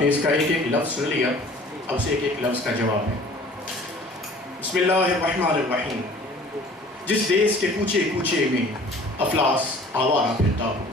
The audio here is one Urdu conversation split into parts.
آپ نے اس کا ایک ایک لفظ سن لیا، اب سے ایک ایک لفظ کا جواب ہے۔ بسم اللہ الرحمن الرحیم۔ جس دیس کے کوچے کوچے میں افلاس آوارہ پھرتا ہو،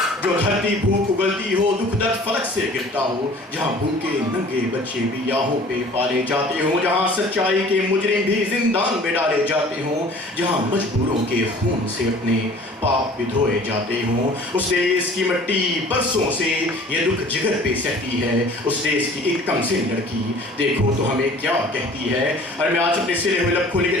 جو دھرتی بھوک اگلتی ہو، دکھ درد فلک سے گرتا ہو، جہاں بھوکے ننگے بچے بھی یاہوں پہ پالے جاتے ہوں، جہاں سچائی کے مجرم بھی زندان میں ڈالے جاتے ہوں، جہاں مجبوروں کے خون سے اپنے پاپ بھی دھوئے جاتے ہوں، اس دیس کی مٹی برسوں سے یہ دکھ جگر پہ سہتی ہے۔ اس دیس کی ایک کم سن لڑکی دیکھو تو ہمیں کیا کہتی ہے۔ اور میں آج اپنے سرے ہوئے لب کھولنے کے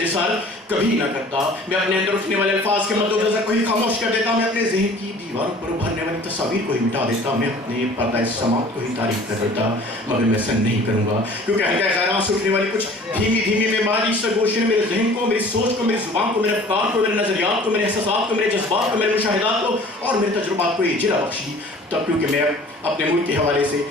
جسارت کبھی نہ کرتا، میں اپنے اندر اٹھنے والے الفاظ کے مد و نظر کو ہی خاموش کر دیتا، میں اپنے ذہن کی دیواروں پر ابھرنے والی تصاویر کو ہی مٹا دیتا، میں اپنے پردہ سماعت کو ہی تاریخ کر دیتا، مگر میں ایسا نہیں کروں گا، کیونکہ ہلکے خیران سے اٹھنے والی کچھ دھیمی دھیمی بیماری سرگوشی نے میرے ذہن کو، میری سوچ کو، میری زبان کو، میرے افکار کو، میرے نظریات کو، میرے احساسات کو، میرے جذبات کو، میرے مشاہدات کو اور میرے تجربات کو یہ جرا بخشی، تب کیونکہ میں اپنے ملک کے حوالے سے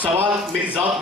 سوال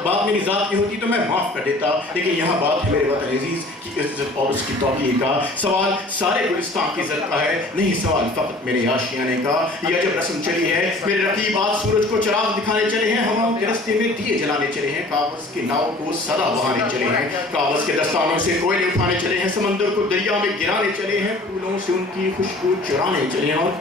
بات میری ذات کی ہوتی تو میں معاف کر دیتا، لیکن یہاں بات ہے میرے وطن عزیز کی عزت اور اس کی توقیر کا۔ سوال سارے گلستان کی عزت کا ہے، نہیں سوال فقط میرے آشیانے کا۔ یہ عجب رسم چلی ہے، میرے رقیب آج سورج کو چراغ دکھانے چلے ہیں، ہواؤں کے رستے میں دیے جلانے چلے ہیں، کاغذ کے ناؤ کو سدا بہانے چلے ہیں، کاغذ کے دستانوں سے کوئلے اٹھانے چلے ہیں، سمندر کو دریا میں گرانے چلے ہیں، پھولوں سے ان کی خوشبو چرانے چلے ہیں، اور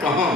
کہاں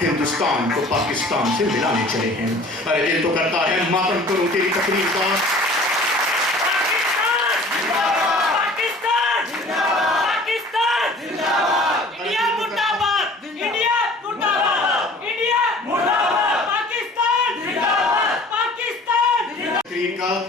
ہندوستان کو پاکستان سے ملانے چلے ہیں۔ ارے دل تو کرتا ہے ماتم کروں تیری تقریر کا۔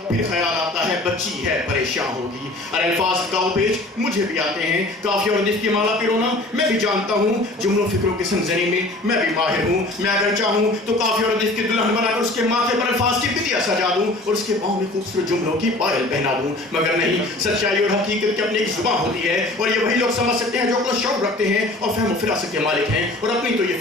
پھر خیال آتا ہے بچی ہے پریشان ہوگی، اور الفاظ گاؤ پیچ مجھے بھی آتے ہیں، کافی اور لفظ کی مالا پیرونا میں بھی جانتا ہوں، جملوں فکروں کی سنزنی میں بھی ماہر ہوں، میں اگر چاہوں تو کافی اور لفظ کی دلہن بنا کر اس کے ماتھے پر الفاظ کی بندیا سجا دوں اور اس کے پاؤں میں خوبصورت جملوں کی پائل پہنا دوں، مگر نہیں، سچائی اور حقیقت کی اپنی ایک زبان ہوتی ہے، اور یہ وہی لوگ سمجھ سکتے ہیں جو عقل و شعور رکھتے ہیں اور فہم و فراست کے مالک ہیں، اور اپنی تو یہ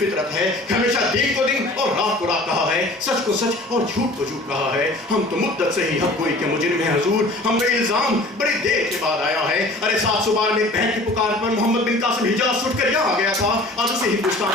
فطرت ہے کہ ہمیشہ دن کو دن اور رات کو رات کہا ہے، سچ کو سچ اور جھوٹ کو جھوٹ کہا ہے۔ ہم تو مدت سے ہی حق گوئی کے مجرم ہیں حضور، ہم پہ الزام بڑی دیر کے بعد آیا ہے۔ ارے 700 بار میں بہن کی پکار پر محمد بن قاسم حجاز چھوٹ کر یہاں گیا تھا، آج اسے ہندوستان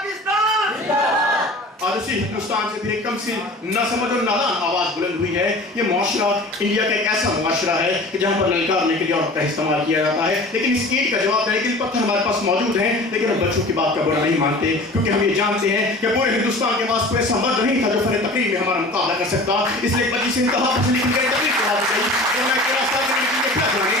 سے ہندوستان سے پھر ایک کم سی نہ سمجھ اور نادان آواز بلند ہوئی ہے۔ یہ معاشرہ انڈیا کا ایک ایسا معاشرہ ہے کہ جہاں پر للکارنے کے لیے عورت کا استعمال کیا جاتا ہے، لیکن اس اینٹ کا جواب ہے کہ پتھر ہمارے پاس موجود ہیں، لیکن ہم بچوں کی بات کا برا نہیں مانتے، کیونکہ ہم یہ جانتے ہیں کہ پورے ہندوستان کے پاس کوئی ایسا مرد نہیں تھا جو فن تقریر میں ہمارا مقابلہ کر سکتا، اس لیے بچی سے انتہا پسند کی گئی تقریر کو حاصل گئی، اور میں تیرا ساتھ دینے کے لیے کیا جانے،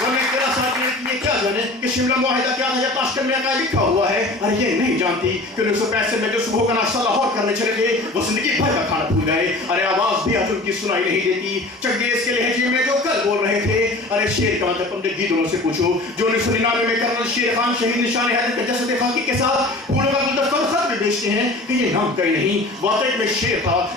اور میں تیرا ساتھ دینے کے لیے کیا جانے کہ شملہ معاہدہ کیا ہے یا تاشکند میں کیا لکھا ہوا ہے، اور یہ نہیں جانتی کہ 1965 میں جو صبح کا ناشتہ لاہور کرنے چلے تھے وہ زندگی بھر کا کھانا بھول گئے۔ ارے آواز بھی آج ان کی سنائی نہیں دیتی، چنگیز کے لہجے میں جو کل بول رہے تھے، ارے شیر کا مطلب اپنے گیدڑوں سے پوچھو جو 1999 میں کرنل شیر خان شہید نشان حیدر کے جسد خاکی کے ساتھ پھولوں کا گلدستہ اور خط بھی بیچتے ہیں کہ یہ نام کہیں نہیں، واقعی میں شیر تھا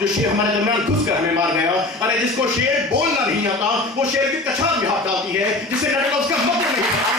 جو شیر ہمارے درمیان گھس کر ہمیں مار گیا۔ ارے جس کو شیر بولنا نہیں آتا وہ شیر کی کچھان میں ہاتھ ڈالتی ہے، جسے نہ اس کا مطلب نہیں پتا۔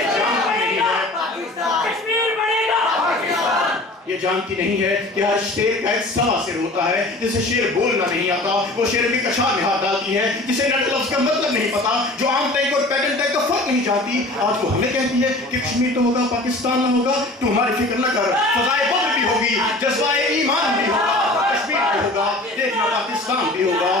یہ جانتی نہیں ہے کہ ہر شیر کا ایک سوا سر ہوتا ہے، جسے شیر بولنا نہیں آتا وہ شیر کی کچھان میں ہاتھ ڈالتی ہے، جسے نہ لفظ کا مطلب نہیں پتا، جو عام ٹیگ اور پیٹرن ٹیگ کا فرق نہیں جانتی، آج وہ ہمیں کہتی ہے کہ کشمیر تو ہوگا پاکستان نہ ہوگا، تو ہماری فکر نہ کر، فضائے بدر بھی ہوگی، جذبہ ایمان بھی ہوگا، کشمیر بھی ہوگا، دیکھنا پاکستان بھی ہوگا۔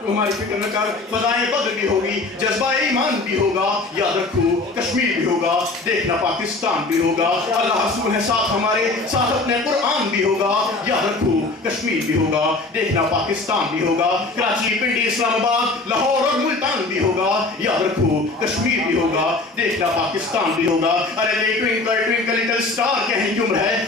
تمہاری فکر نہ کر، فضائے بدر بھی ہوگی، جذبہ ایمان بھی ہوگا، یاد رکھو کشمیر بھی ہوگا، دیکھنا پاکستان بھی ہوگا، اللہ رسول ہے ساتھ ہمارے، ساتھ اپنے قرآن بھی ہوگا، یاد رکھو کشمیر بھی ہوگا، دیکھنا پاکستان بھی ہوگا، کراچی پنڈی اسلام آباد لاہور اور ملتان بھی ہوگا، یاد رکھو کشمیر بھی ہوگا، دیکھنا پاکستان بھی ہوگا۔ ارے ٹوئنکل ٹوئنکل لٹل اسٹار کہیں عمر ہے،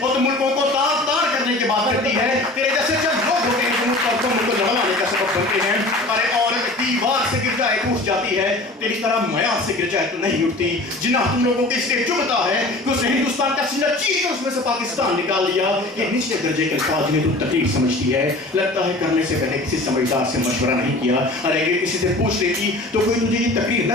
وہ تو ملکوں کو تار تار کرنے کی بات کرتی ہے، تیرے جیسے چند لوگ ہوتے ہیں جو ملک کو لڑوانے کا سبب بنتے ہیں۔ ارے اور دیوار سے گر جائے ایک اٹھ جاتی ہے تیری طرح میعاد سے گر جائے تو نہیں اٹھتی. جناح تم لوگوں کے اس لیے چبھتا ہے کہ اس نے ہندوستان کا سینہ چیر کر اس میں سے پاکستان نکال دیا. یہ نچلے درجے کے الفاظ جنہیں تو تقریر سمجھتی ہے. لگتا ہے کرنے سے پہلے کسی سمجھدار سے مشورہ نہیں کیا. اور اگر کسی سے پوچھ لیتی تو کوئی تجھے یہ تقریر نہ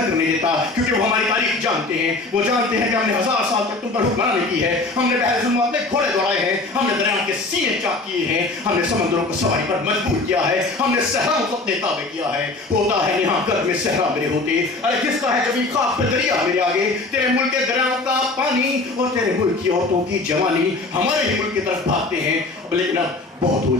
کرنے دیتا, کیونکہ وہ ہماری تاریخ جانتے ہیں. وہ جانتے ہیں کہ ہم نے 1000 سال تک تم پر حکمرانی کی ہے. ہم نے بحر ظلمات میں گھوڑے دوڑائے ہیں. ہم نے دریاؤں کے سینے چاک کیے ہیں. ہم نے سمندروں کو سواری پر مجبور کیا ہے. ہم نے صحراؤں کو اپنے تابع کیا ہے. ہوتا ہے یہاں گرد میں صحرا میرے ہوتے. ارے کس کا ہے کبھی خاک پہ دریا میرے آگے. تیرے ملک کے دریاؤں کا پانی اور تیرے ملک کی عورتوں کی جوانی ہمارے ہی ملک کی طرف بھاگتے ہیں. لیکن اب بہت ہو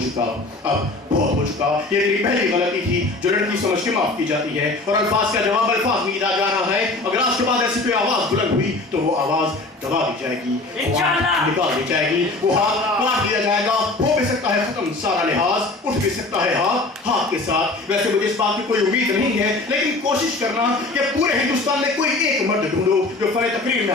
چکا, اب بہت ہو چکا. یہ تیری پہلی غلطی تھی جو لڑکی سمجھ کے معاف کی جاتی ہے. اور الفاظ کا جواب الفاظ میں دیا جا رہا ہے. اگر آج کے بعد ایسی کوئی آواز بلند ہوئی تو وہ آواز دبا دی جائے گی, نکال دی جائے گی, وہ ہاتھ کاٹ دیا جائے گا. ہو بھی سکتا ہے ختم سارا لحاظ, اٹھ بھی سکتا ہے ہاتھ کے ساتھ. ویسے مجھے اس بات کی کوئی امید نہیں ہے, لیکن کوشش کرنا کہ پورے ہندوستان میں کوئی ایک مرد ڈھونڈو جو فن تقریر میں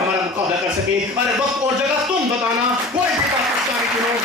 ہمارا مقابلہ کر سکے. ارے وقت اور جگہ تم بتانا. کوئی بھی پاکستانی چنو,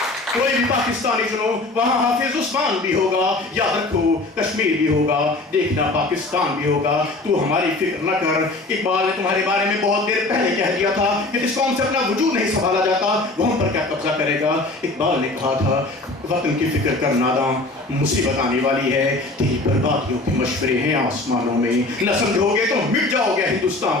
کوئی بھی پاکستانی چنو. وہاں حافظ عثمان بھی ہوگا, یاد رکھو کشمیر بھی ہوگا, دیکھنا پاکستان بھی ہوگا. تو ہماری فکر نہ کر. اقبال نے تمہارے بارے میں بہت دیر پہلے کہہ دیا تھا کہ جس قوم سے اپنا وجود نہیں سنبھالا جاتا وہ ہم پر کیا قبضہ کرے گا. اقبال نے کہا تھا وطن کی فکر کر ناداں, مصیبت آنے والی ہے. تیری بربادیوں کے مشورے ہیں آسمانوں میں. نہ سمجھو گے تو مٹ جاؤ گے ہندوستان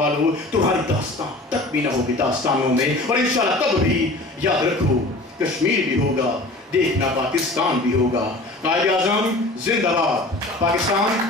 والوں. تمہاری داستان تک بھی نہ ہوگی داستانوں میں. اور انشاءاللہ تب بھی یاد رکھو کشمیر بھی ہوگا, دیکھنا پاکستان بھی ہوگا. قائد اعظم زندہ باد. پاکستان